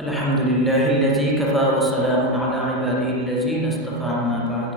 الحمد لله الذي كفى وسلام على عباده الذين اصطفى أما بعد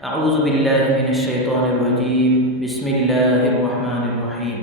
أعوذ بالله من الشيطان الرجيم بسم الله الرحمن الرحيم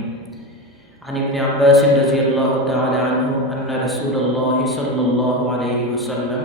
عن ابن عباس رضي الله تعالى عنه أن رسول الله صلى الله عليه وسلم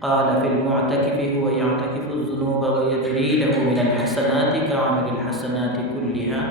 قال في المعتكف هو يعتكف الذنوب ويجري له من الحسنات كعمل الحسنات كلها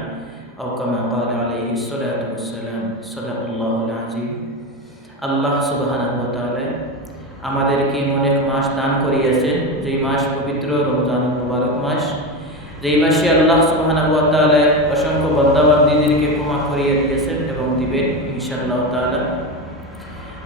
أو كما قال عليه الصلاة والسلام صدق الله العظيم আল্লাহ সুবহানাহু ওয়া তাআলা আমাদেরকে এমন এক মাস দান করিয়েছেন যেই মাস পবিত্র রমজান মুবারক মাস, যেই মাসে আল্লাহ সুবহানাহু ওয়া তাআলা অসংখ্য বান্দাবান্দীদেরকে ক্ষমা করিয়ে দিয়েছেন এবং দিবেন ইনশাআল্লাহ তাআলা।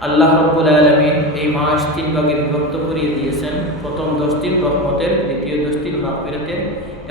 আল্লাহ রাব্বুল আলামিন এই মাস তিন ভাগে বিভক্ত করিয়ে দিয়েছেন। প্রথম 10 দিন রহমতের, দ্বিতীয় 10 দিন মাগফিরাতের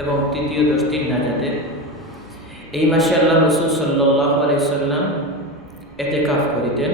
এবং তৃতীয় 10 দিন নাজাতের। এই মাসে আল্লাহ রাসূল সাল্লাল্লাহু আলাইহি সাল্লাম ইতিকাফ করিতেন।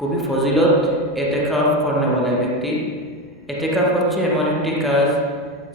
খুবই ফজিলত এতেকাফ করনেওয়ালা ব্যক্তি। এতেকাফ হচ্ছে এমন একটি কাজ,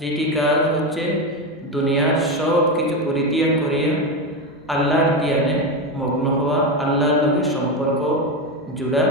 যেটি কাজ হচ্ছে দুনিয়ার সব কিছু পরিত্যাগ করিয়া আল্লাহর ধ্যানে মগ্ন হওয়া, আল্লাহর লগে সম্পর্ক জুড়া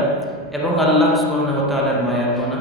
এবং আল্লাহ সুবহানাহু ওয়া তাআলার মায়া করা।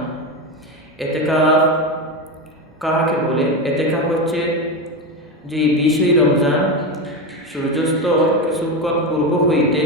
এতেকাফ কাকে বলে? এতেকাফ হচ্ছে যে 20 রমজান সূর্যাস্ত কিছুক্ষণ পূর্ব হইতে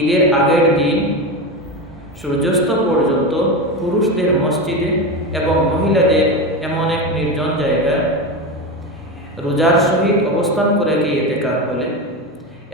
ঈদের আগের দিন সূর্যাস্ত পর্যন্ত পুরুষদের মসজিদে এবং মহিলাদের এমন এক নির্জন জায়গায় রোজার সহিত অবস্থান করে এতেকাফ বলে।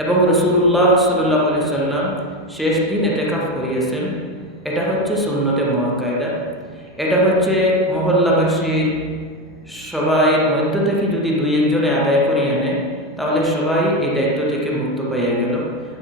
এবং রাসূলুল্লাহ সাল্লাল্লাহু আলাইহি সাল্লাম শেষ দিন এতেকাফ করিয়েছেন। এটা হচ্ছে সুন্নতে মুআক্কাদা। এটা হচ্ছে মহল্লাবাসীর সবাই মধ্য থেকে যদি 2-1 জনে আদায় করিয়ে নেয় তাহলে সবাই এই দায়িত্ব থেকে মুক্ত পাইয়া গেল।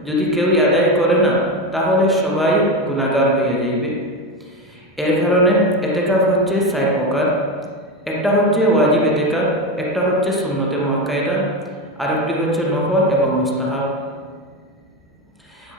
যদি কেউ আদায় করে না তাহলে সবাই গুনাহগার হয়ে যাইবে। এর কারণে এতেকাফ হচ্ছে 4 প্রকার। একটা হচ্ছে ওয়াজিব এতেকাফ, একটা হচ্ছে সুন্নতে মুআক্কাদা, আরেকটি হচ্ছে নফল এবং মুস্তাহাব।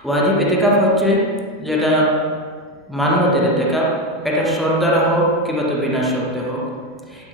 ওয়াজিব এতেকাফ হচ্ছে যেটা মান্যতের এতেকাফ, এটা শর্ত দ্বারা হোক কিংবা তো বিনা শর্তে হোক।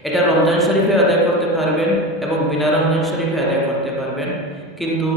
এটা রমজান শরীফে আদায় করতে পারবেন এবং বিনা রমজান শরীফে আদায় করতে পারবেন, কিন্তু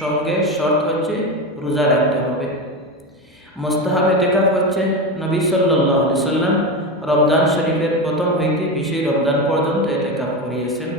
সঙ্গে শর্ত হচ্ছে রোজা রাখতে হবে। মুস্তাহাব এতেকাফ হচ্ছে নবী সাল্লাল্লাহু আলাইহি সাল্লাম রমজান শরীফের প্রথম হইতে 20 রমজান পর্যন্ত এতেকাফ করিয়েছেন।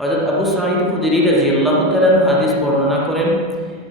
হযরত আবু সাঈদ খুদরি রাদিয়াল্লাহু তাআলা হাদিস বর্ণনা করেন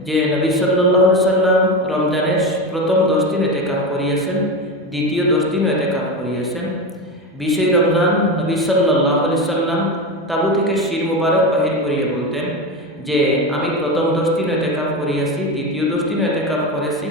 যে নবী সাল্লাল্লাহু আলাইহি সাল্লাম রমজানের প্রথম 10 দিন এতেকাফ করিয়েছেন, দ্বিতীয় 10 দিনও এতেকাফ করিয়েছেন। 20 রমজান নবী সাল্লাল্লাহু আলাইহি সাল্লাম তাবু থেকে শির মুবারক বাহির করিয়ে বলতেন যে আমি প্রথম 10 দিন এতেকাফ করিয়াছি, দ্বিতীয় 10 দিন এতেকাফ করেছি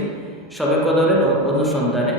শবে কদরের অনুসন্ধানে,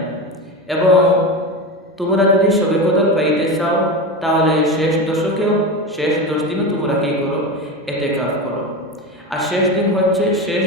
এবং তোমরা যদি শবে কদর পাইতে চাও তাহলে শেষ 10 দিনও তোমরা কি করো? এতেকাফ করো। আর শেষ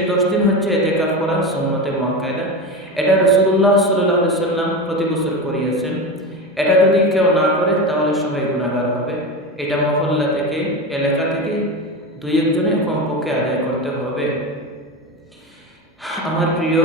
10 দিন হচ্ছে এতেকাফ করা সুন্নতে মুআক্কাদা। এটা রাসূলুল্লাহ সাল্লাল্লাহু আলাইহি সাল্লাম প্রতি বছর করিয়েছেন। এটা যদি কেউ না করে তাহলে সবাই গুনাহগার হবে। এটা মহল্লা থেকে, এলাকা থেকে 2-1 জনে কমপক্ষে আদায় করতে হবে। আমার প্রিয়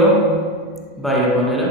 ভাই বোনেরা,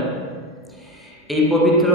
এই পবিত্র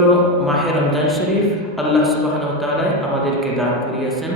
মাহে রমজান শরীফ আল্লাহ সুবহানাহু ওয়া তাআলা আমাদেরকে দান করিয়েছেন।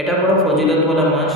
এটা বড় ফজিলতওয়ালা মাস,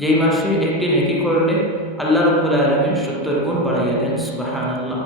যেই মাসে একটি নেকি করলে আল্লাহ রাব্বুল আলামিন 70 গুণ বাড়াইয়া দেন। সুবহানাল্লাহ।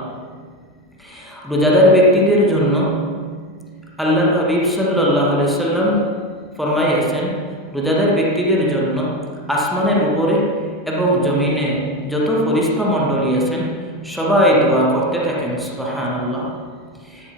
রোজাদার ব্যক্তিদের জন্য আল্লাহর হাবিব সাল্লাল্লাহু আলাইহি সাল্লাম ফরমাইয়াছেন, রোজাদার ব্যক্তিদের জন্য আসমানের উপরে এবং জমিনে যত ফেরেশতা মণ্ডলী আছেন সবাই দোয়া করতে থাকেন। সুবহানাল্লাহ।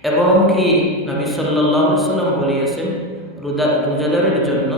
এবং কি নবী সাল্লাল্লাহু আলাইহি সাল্লাম বলিয়েছেন, রোজাদারের জন্য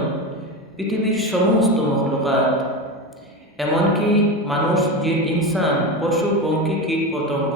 পৃথিবীর সমস্ত মখলুকাত, এমনকি মানুষ, জিন, ইনসান, পশু, পঙ্খী, কীট, পতঙ্গ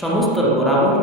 সমস্ত বরাবর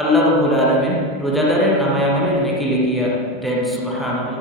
আল্লাহ রাব্বুল আলামিন রোজাদারের নামায়ে আমলের নেকি লিখিয়া দেন। সুবহানাল্লাহ।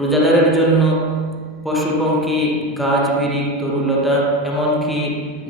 রোজাদারের জন্য পশু, পঙ্খী, গাছ, বিরিখ, তরুলতা, এমনকি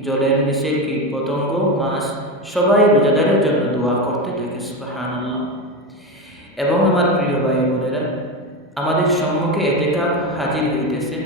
জলের নিচে কীট, পতঙ্গ, মাছ সবাই রোজাদারের জন্য দোয়া করতে থাকে। সুবহানাল্লাহ। এবং আমার প্রিয় ভাই বোনেরা, আমাদের সম্মুখে এতেকাফ হাজির হইতেছে।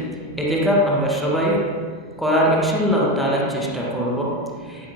এতেকাফ আমরা সবাই করার ইনশাআল্লাহ তাআলা চেষ্টা করব।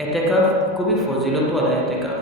এতেকাফ খুবই ফজিলতওয়ালা এতেকাফ,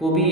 খুবই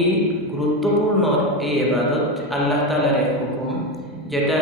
গুরুত্বপূর্ণ এই ইবাদত, আল্লাহ তাআলার এক হুকুম, যেটা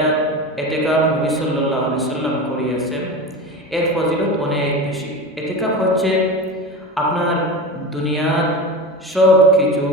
এতেকাফ নবী সাল্লাল্লাহু আলাইহি সাল্লাম করিয়েছেন। এর ফজিলত অনেক বেশি। এতেকাফ হচ্ছে আপনার দুনিয়ার সব কিছু,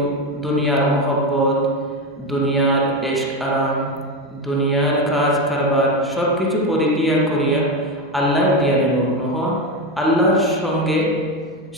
দুনিয়ার মহব্বত, দুনিয়ার এশক আরাম, দুনিয়ার কাজ কারবার সব কিছু পরিত্যাগ করিয়া আল্লাহর দিয়ানে মগ্ন হওয়া, আল্লাহর সঙ্গে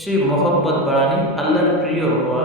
সেই মহব্বত বাড়ানি, আল্লাহর প্রিয় হওয়া।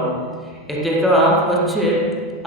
ইতিকাফ হচ্ছে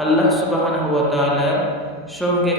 আল্লাহ সুবহানাহু ওয়া তাআলার সঙ্গে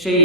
সেই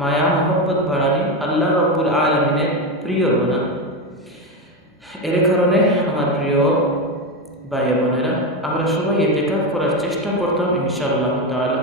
মায়া মহব্বত বাড়ানি, আল্লাহ রাব্বুল আলামিনের প্রিয় বানা। এর কারণে আমার প্রিয় ভাই বোনেরা, আমরা সবাই ইতিকাফ করার চেষ্টা করতাম ইনশাআল্লাহ তাআলা।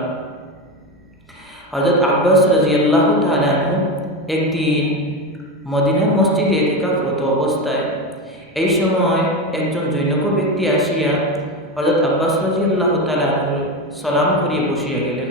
হযরত আব্বাস রাদিয়াল্লাহু তাআলা আনহু একদিন মদিনার মসজিদে ইতিকাফরত অবস্থায়, এই সময় একজন জৈনক ব্যক্তি আসিয়া হযরত আব্বাস রাদিয়াল্লাহু তাআলা আনহু সালাম করিয়া বসিয়া গেলেন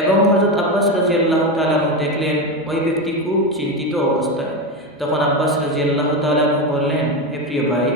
এবং হযরত আব্বাস রাদিয়াল্লাহু তাআলা আনহু দেখলেন ওই ব্যক্তি খুব চিন্তিত অবস্থায়। তখন আব্বাস রাদিয়াল্লাহু তাআলা আনহু বললেন, হে প্রিয় ভাই,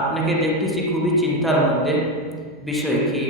আপনাকে দেখতেছি খুবই চিন্তার মধ্যে, বিষয় কি?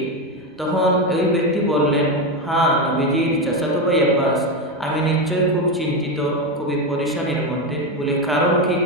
তখন ওই ব্যক্তি বললেন, হ্যাঁ নবীজির চাচাতো ভাই আব্বাস, আমি নিশ্চয়ই খুব চিন্তিত, খুবই পরেশানির মধ্যে। বলে কারণ কি?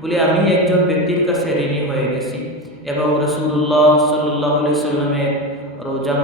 বলে আমি একজন ব্যক্তির কাছে ঋণী হয়ে গেছি এবং রাসূলুল্লাহ সাল্লাল্লাহু আলাইহি সাল্লামের রোজা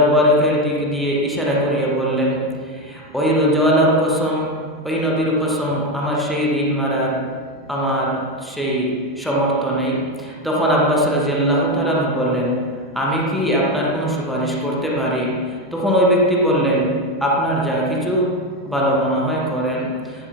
মুবারকের দিক দিয়ে ইশারা করিয়া বললেন, ওই রোজাওয়ালার কসম, ওই নবীর কসম, আমার সেই ঋণ মারার আমার সেই সমর্থ নেই। তখন আব্বাস রাদিয়াল্লাহু তাআলা বললেন, আমি কি আপনার কোনো সুপারিশ করতে পারি? তখন ওই ব্যক্তি বললেন, আপনার যা কিছু ভালো মনে হয় করেন।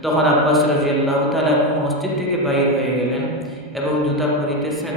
তখন আব্বাস রাদিয়াল্লাহু তাআলা মসজিদ থেকে বাইর হয়ে গেলেন এবং জুতা পরিতেছেন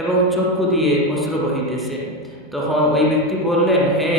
এবং চক্ষু দিয়ে অশ্রু বহিতেছে। তখন ওই ব্যক্তি বললেন, হে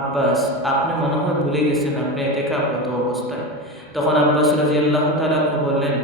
আব্বাস, আপনি মনে হয় ভুলে গেছেন আপনি ইতিকাফরত অবস্থায়। তখন আব্বাস রাদিয়াল্লাহু তাআলা বললেন,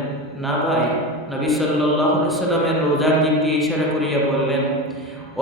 না ভাই, নবী সাল্লাল্লাহু আলাইহি সাল্লামের রোজার দিক দিয়ে ইশারা করিয়া বললেন,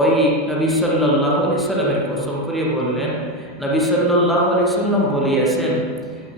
ওই নবী সাল্লাল্লাহু আলাইহি সাল্লামের কসম করিয়া বললেন, নবী সাল্লাল্লাহু আলাইহি সাল্লাম বলিয়াছেন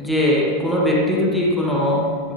যে কোনো ব্যক্তি যদি কোনো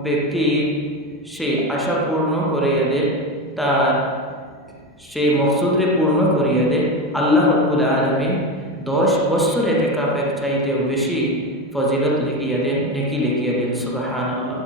ব্যক্তির সেই আশা পূর্ণ করিয়া দেয়, তার সেই মকসুদরে পূর্ণ করিয়া দেয়, আল্লাহ রাব্বুল আলামিন 10 বছর ইতিকাফের চাইতেও বেশি ফজিলত লিখিয়া দেন, নেকি লিখিয়া দেন। সুবহানাল্লাহ।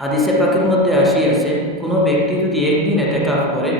হাদিসে পাকের মধ্যে আসিয়াছে, কোনো ব্যক্তি যদি একদিন ইতিকাফ করে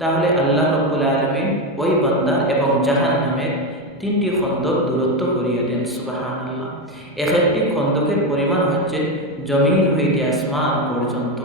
তাহলে আল্লাহ রাব্বুল আলামিন ওই বান্দা এবং জাহান্নামের 3টি খন্দক দূরত্ব করিয়া দেন। সুবহানাল্লাহ। একটি খন্দকের পরিমাণ হচ্ছে জমিন হইতে আসমান পর্যন্ত।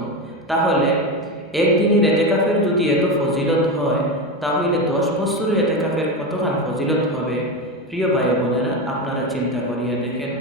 তাহলে একদিনের ইতিকাফের যদি এত ফজিলত হয়, তাহলে 10 বছরের ইতিকাফের কতখান ফজিলত হবে? প্রিয় ভাই বোনেরা, আপনারা চিন্তা করিয়া দেখেন।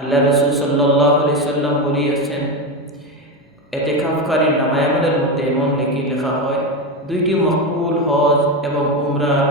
আল্লাহ রাসূল সাল্লাল্লাহু আলাইহি সাল্লাম বলিয়াছেন, ইতিকাফকারীর নামায়ামলের মধ্যে এমন লেখা হয়, 2টি মকবুল হজ এবং উমরার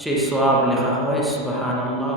সেই সওয়াব লেখা হয়। সুবহানাল্লাহ।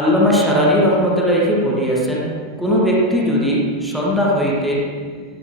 আল্লামা শারানি রহমতুল্লাহি বলিয়াছেন, কোনো ব্যক্তি যদি সন্ধ্যা হইতে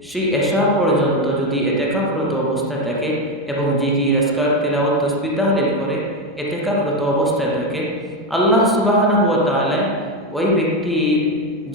সেই এশা পর্যন্ত যদি ইতিকাফরত অবস্থায় থাকে এবং জিকির আজকার তিলাওয়াত তাসবিহ তাহলিল করে ইতিকাফরত অবস্থায় থাকে, আল্লাহ সুবহানাহু ওয়া তাআলা ওই ব্যক্তির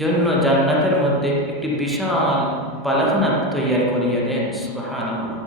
জন্য জান্নাতের মধ্যে একটি বিশাল বালাখানা তৈয়ার করিয়া দেন। সুবহানাল্লাহ।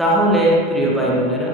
তাহলে প্রিয় ভাই বোনেরা,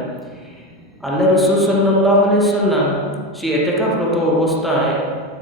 আল্লাহ রাসূল সাল্লাল্লাহু আলাইহি সাল্লাম সেই ইতিকাফরত অবস্থায়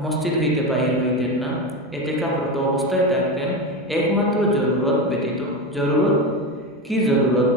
মসজিদ হইতে বাহির হইতেন না, ইতিকাফরত অবস্থায় থাকতেন একমাত্র জরুরত ব্যতীত। জরুরত কি? জরুরত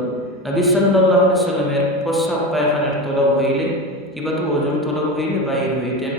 নবী সাল্লাল্লাহু আলাইহি সাল্লামের প্রস্রাব পায়খানার তলব হইলে কিংবা তো ওজন তলব হইলে বাহির হইতেন।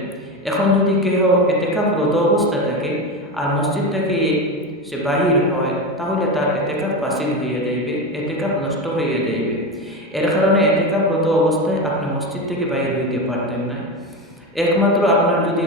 এখন যদি কেহ ইতিকাফরত অবস্থায় থাকে আর মসজিদ থেকে সে বাহির হয়, তাহলে তার ইতিকাফ বাতিল হইয়া যাইবে, ইতিকাফ নষ্ট হইয়া যাইবে। এর কারণে ইতিকাফরত অবস্থায় আপনি মসজিদ থেকে বাহির হইতে পারতেন না। একমাত্র আপনার যদি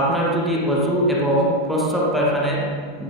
আপনার যদি অজু এবং প্রস্রাব পায়খানার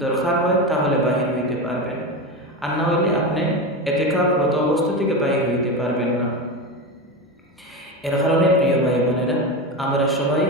দরকার হয়, তাহলে বাহির হইতে পারবেন, আর না হইলে আপনি ইতিকাফরত অবস্থা থেকে বাহির হইতে পারবেন না। এর কারণে প্রিয় ভাই বোনেরা, আমরা সবাই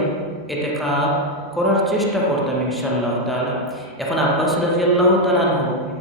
ইতিকাফ করার চেষ্টা করতাম ইনশাআল্লাহ তাআলা। এখন আব্বাস রাদিয়াল্লাহু তাআলা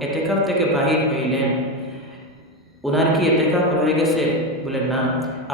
ইতিকাফ থেকে বাহির হইলেন, ওনার কি ইতিকাফ হয়ে গেছে? বলে না,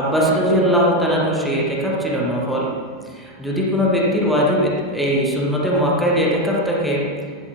আব্বাস রাদিয়াল্লাহু তাআলা সেই ইতিকাফ ছিল নফল। যদি কোনো ব্যক্তির ওয়াজিব এই সুন্নতে মুআক্কাদা ইতিকাফ থাকে,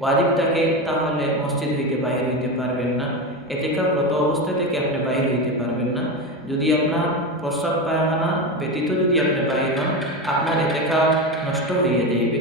ওয়াজিব থাকে, তাহলে মসজিদ হইতে বাহির হইতে পারবেন না, ইতিকাফরত অবস্থা থেকে আপনি বাহির হইতে পারবেন না। যদি আপনার প্রস্রাব পায়খানা ব্যতীত যদি আপনি বাহির হন, আপনার ইতিকাফ নষ্ট হইয়া যাইবে।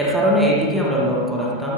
এর কারণে এইদিকে আমরা লক্ষ্য রাখতাম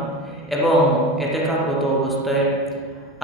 এবং ইতিকাফরত অবস্থায়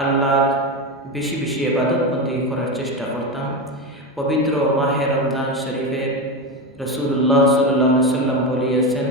আল্লাহর বেশি বেশি ইবাদতবন্দি করার চেষ্টা করতাম। পবিত্র মাহে রমজান শরীফে রাসূলুল্লাহ সাল্লাল্লাহু আলাইহি ওয়াসাল্লাম বলিয়েছেন,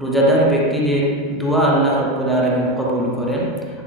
রোজাদার ব্যক্তিদের দোয়া আল্লাহ রাব্বুল আলামিন কবুল করেন।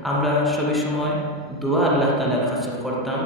আমরা সবই সময় দোয়া আল্লাহ তাআলার কাছে করতাম,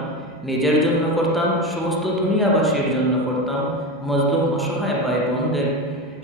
নিজের জন্য করতাম, সমস্ত দুনিয়াবাসীর জন্য করতাম, মজলুম অসহায় ভাই বোনদের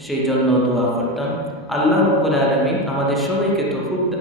সেই জন্য দোয়া করতাম। আল্লাহ রাব্বুল আলামিন আমাদের সবাইকে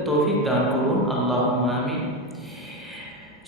তৌফিক দান করুন, আল্লাহুম্মা আমিন।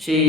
সেই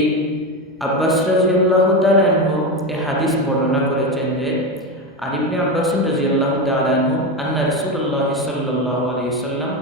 আব্বাস রাদিয়াল্লাহু তাআলা আনহু এই হাদিস বর্ণনা করেছেন যে আন ইবনে আব্বাস রাদিয়াল্লাহু তাআলা আনহু আন্না রাসূলুল্লাহ সাল্লাল্লাহু আলাইহি ওয়াসাল্লাম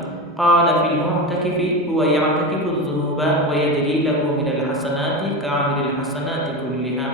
قال في المعتكف هو يعتكف الذنوب ويجري له من الحسنات كعامل الحسنات كلها।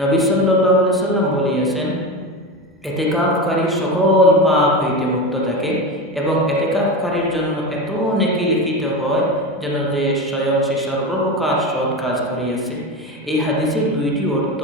নবী সাল্লাল্লাহু আলাইহি ওয়াসাল্লাম বলেছেন, এতেকাফকারী সকল পাপ হইতে মুক্ত থাকে এবং এতেকাফকারীর জন্য এত নেকি লিখিত হয় যেন যে স্বয়ং সে সর্বপ্রকার সৎ কাজ করিয়াছে। এই হাদিসের দুইটি অর্থ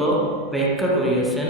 ব্যাখ্যা করিয়াছেন।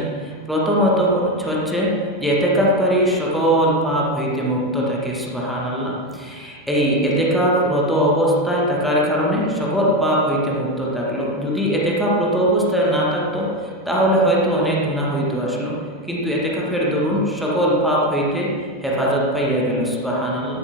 প্রথমত হচ্ছে যে এতেকাফকারী সকল পাপ হইতে মুক্ত থাকে। সুবহানাল্লাহ। এই এতেকাফরত অবস্থায় থাকার কারণে সকল পাপ হইতে মুক্ত থাকলো। যদি এতেকাফরত অবস্থায় না থাকতো তাহলে হয়তো অনেক গুনাহ হইতো আসলো, কিন্তু এতেকাফের দরুন সকল পাপ হইতে হেফাজত পাইয়া গেল। সুবহানাল্লাহ।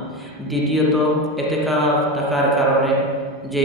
দ্বিতীয়ত, এতেকাফ থাকার কারণে যে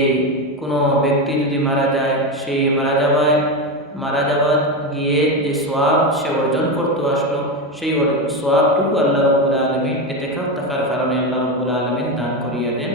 কোনো ব্যক্তি যদি মারা যায়, সেই মারা যাওয়ার গিয়ে যে সওয়াব সে অর্জন করতে আসলো, সেই সওয়াবটুকু আল্লাহ রাব্বুল আলামিন এতেকাফ থাকার কারণে আল্লাহ রাব্বুল আলামিন দান করিয়া দেন।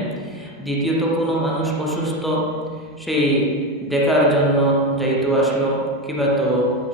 দ্বিতীয়ত, কোনো মানুষ অসুস্থ, সেই দেখার জন্য যাইতে আসলো কিংবা তো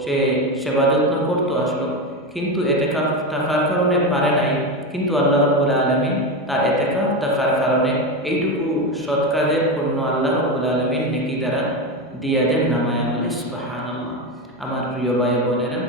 সে সেবা যত্ন করতে আসলো, কিন্তু এতেকাফ থাকার কারণে পারে নাই, কিন্তু আল্লাহ রাব্বুল আলামিন তার এতেকাফ থাকার কারণে এইটুকু সৎ কাজের পূর্ণ আল্লাহ রাব্বুল আলামিন নেকি দ্বারা দিয়া দেন নামায় আমলে। সুবহানাল্লাহ। আমার প্রিয় ভাই বোনেরা,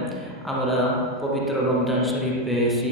আমরা পবিত্র রমজান শরীফ পেয়েছি,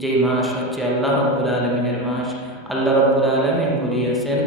যেই মাস হচ্ছে আল্লাহ রাব্বুল আলামিনের মাস। আল্লাহ রাব্বুল আলামিন বলিয়েছেন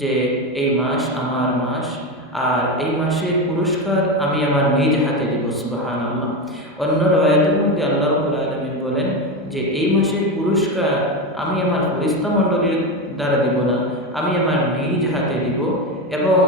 যে এই মাস আমার মাস, আর এই মাসের পুরস্কার আমি আমার নিজ হাতে দেব। সুবহানাল্লাহ। অন্য রওয়ায়াতের মধ্যে আল্লাহ রাব্বুল আলামিন বলেন যে এই মাসের পুরস্কার আমি আমার ফেরেশতা মণ্ডলীর দ্বারা দিব না, আমি আমার নিজ হাতে দিব। এবং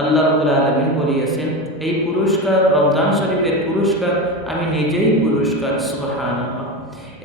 আল্লাহ রাব্বুল আলামিন বলিয়েছেন এই পুরস্কার, রমজান শরীফের পুরস্কার আমি নিজেই পুরস্কার। সুবহানাল্লাহ।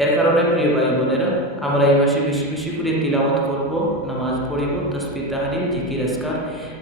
এর কারণে প্রিয় ভাই বোনেরা, আমরা এই মাসে বেশি বেশি করে তিলাওয়াত করব, নামাজ পড়িব, তাসবিহ তাহলিল জিকির আজকার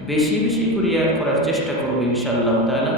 বেশি বেশি করিয়া করার চেষ্টা করব ইনশাআল্লাহ তাআলা।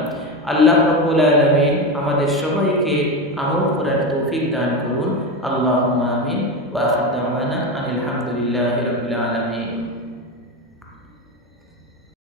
আল্লাহ রাব্বুল আলামিন আমাদের সবাইকে আমল করার তৌফিক দান করুন, আল্লাহুম্মা আমিন। ওয়া আখির দাওয়ানা আনিল হামদুলিল্লাহি রাব্বিল আলামিন।